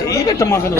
చెయ్యి పెట్టమ్మా అసలు.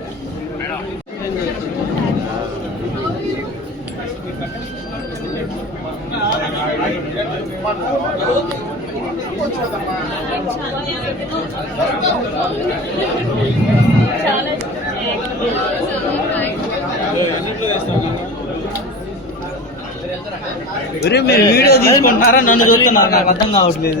మీరు వీడియో తీసుకుంటున్నారా, నన్ను చూస్తున్నారు? నాకు అర్థం కావట్లేదు.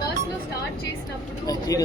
ఫస్ట్ లో స్టార్ట్ చేసినప్పుడు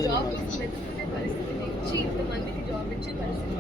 జాబ్ వెతుకునే పరిస్థితి నుంచి ఇంతమందికి జాబ్ ఇచ్చే పరిస్థితి.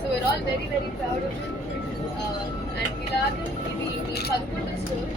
So we are all very very proud of and ఇలాగే ఇది మీ 11 స్టోర్.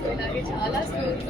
సో ఇలాగే చాలా స్టోర్స్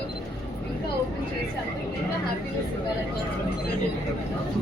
ఇంకా ఓపెన్ చేసి అందరికి ఇంకా హ్యాపీనెస్ ఇవ్వాలని మనస్ఫూర్తిగా కోరుకుంటున్నాను.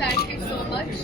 Thank you so much.